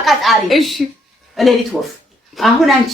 አቃጣሪ እሺ እሌሊት ወፍ አሁን አንቺ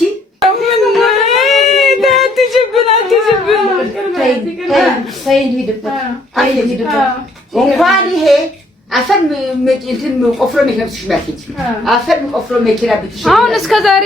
እንኳን ይሄ አፈር እንትን ቆፍሮ የሚከብስሽ በፊት አፈር ቆፍሮ መኪና ብትሽ አሁን እስከ ዛሬ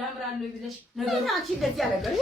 ያምራሉ ብለሽ ነገሩ አንቺ እንደዚህ አደረገሽ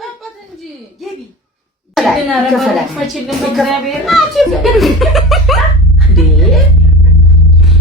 ታውቃት እንጂ ገቢ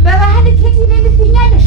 በባህል ትሄጂ ልትኛለሽ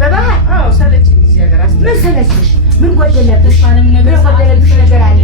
በባህል አዎ ሰለችኝ እዚህ ሀገር ምን ሰለችሽ ምን ጎደለብሽ ነገር ጎደለብሽ ነገር አለ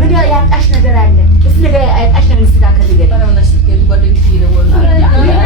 ምን ያጣሽ ነገር አለ እስ ነገር ያጣሽ ነገር ሲታከል ነገር አረውናሽ ከዚህ ጓደኞች ይደወሉ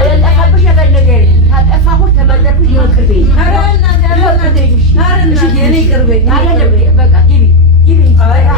ያጣፋብሽ ነገር ታጠፋሁ ተመለርኩ ይቅርቤ አረና ያለሽ አረና የኔ ቅርቤ አይደለም በቃ ግቢ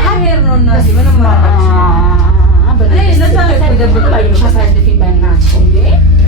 ሀገር ነው እናቴ ምንም አይ ለታለ ተደብቀው ሻሳልፊ ባናት እንዴ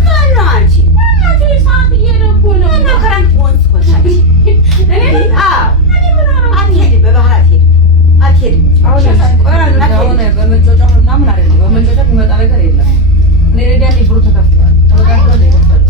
ማነው አንቺ እናቴ ሳት እየደኩ ነው እና ከራንት ወንስ ኮታች እኔ ምን አትሄድ በባህር አትሄድ አሁን በመጮጫው ምናምን አይደለም በመጮጫው የሚመጣ ነገር የለም እኔ ረዳት ይብሩ ተከፍቷል ተወዳድሮ ይከፈል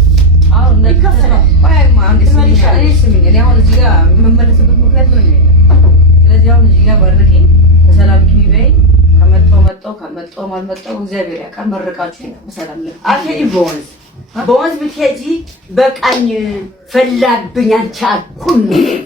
አሁን ለከፈለው ባይማ አንድ ስሚኝ እኔ አሁን እዚህ ጋር የምመለስበት ምክንያት ነው ስለዚህ አሁን እዚህ ጋር በርቂ በሰላም ግቢበይ ከመጣው ማልመጣው እግዚአብሔር ያውቃል መረቃችሁ ነው በሰላም ነው አትሄጂ በወንዝ ብትሄጂ በቃኝ ፈላብኝ አንቺ አልኩኝ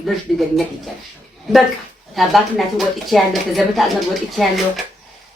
ለሽ ንገሪኛት ይቻላል በቃ ታባክናት ወጥቼ ያለ ከዘመታ አዘር ወጥቼ ያለ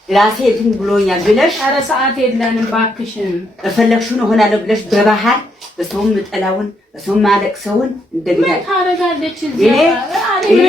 ራሴ እንትን ብሎኛል ብለሽ ኧረ ሰዓት የለንም ባክሽን እፈለግሽው ነው ሆናለሁ ብለሽ በባህር በሰውም ጠላውን በሰውም ማለቅሰውን እንደገና ታረጋለች እኔ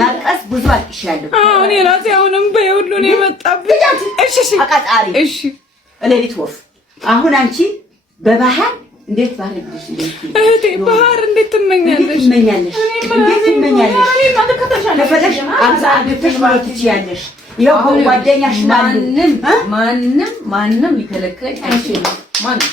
ማቀስ ብዙ አልቅሻለሁ እኔ ራሴ አሁንም በይሁሉ ነው የመጣብኝ እሺ አቃጣሪ እሺ እሌሊት ወፍ አሁን አንቺ በባህር እንዴት ባህር ልጅ እህቴ ባህር እንዴት ትመኛለሽ እንዴት ትመኛለሽ ለፈለሽ አምሳ አድርተሽ ማለት ትችያለሽ ይሄው ጓደኛሽ ማንንም ሊከለክለኝ አይችልም ማንንም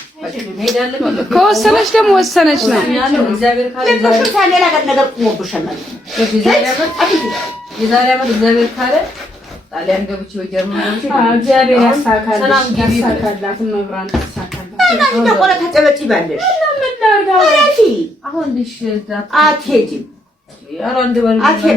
ከወሰነች ደግሞ ወሰነች ነው ያለው እግዚአብሔር ካለ ሌላ ነገር ቆሞብሻል ማለት ነው የዛሬ ዓመት እግዚአብሔር ካለ ጣሊያን ገብቼ ወይ ጀርመን ገብቼ እግዚአብሔር ያሳካላት መብራን ታሳካላት እና እንደቆለ ተጨበጭ ባለሽ አሁን ልሽ አትሄጂም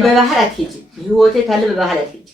በባህር አትሄጂም ህይወቴ ታለ በባህር አትሄጂም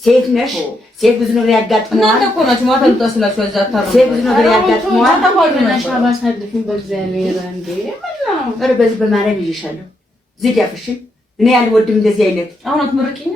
ሴት ነሽ ሴት ብዙ ነገር ያጋጥመዋል እናንተ እኮ ናችሁ ማታ ልታስላችሁ ያዛታሩ ሴት ብዙ ነገር ያጋጥመዋል ታቆይናሽ አባሳልፊን በእግዚአብሔር እንዴ ማለት ነው በዚህ በማርያም ይዤሻለሁ ዝግ ያፍሽን እኔ አልወድም እንደዚህ አይነት አሁን አትመርቂኝ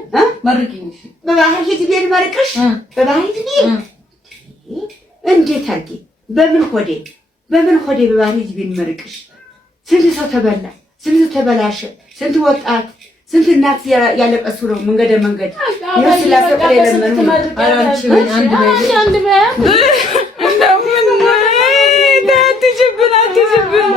መርቂኝ እሺ በባህር ሂጂ ቢል መርቅሽ በባህር ሂጂ እንዴት አድርጌ በምን ሆዴ በባህር ሂጂ ቢል መርቅሽ ስንት ሰው ተበላ ስንት ተበላሸ ስንት ወጣት ስንት እናት ያለቀሱ ነው መንገድ ይስላሰቀለ ለምን አራንቺ አንድ በይ እንደምን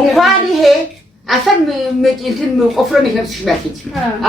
እንኳን ይሄ አፈር እንትን ቆፍሮ የሚከብስሽ በፊት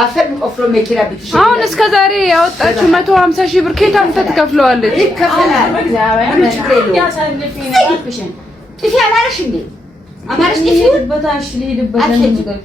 አፈር ቆፍሮ መኪና ብትሽ አሁን እስከ ዛሬ ያወጣችሁ 150,000 ብር ከየት አምጥታ ትከፍለዋለች ይከፈላል ጥፊ አማረሽ እንዴ አማረሽ ይሄድበታሽ ሊሄድበት ነው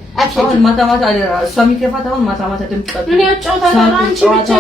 አሁን ማታ አደራ እሷ የሚከፋት አሁን ማታ ድምቀት እኔ አጫውታለሁ አንቺ ብቻ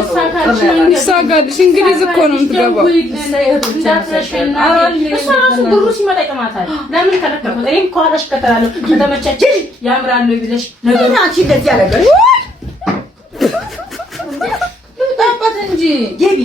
ሳካልሽ እንግሊዝ እኮ ነው የምትገባው እሷ ራሱ ብሩ ሲመጣ ይቀማታል ለምን ከለከፈው እኔም ኳላሽ ከተላለሁ ከተመቻች ያምራሉ ብለሽ ነገሩ አንቺ እንደዚህ አደረገሽ ታውቃት እንጂ ገቢ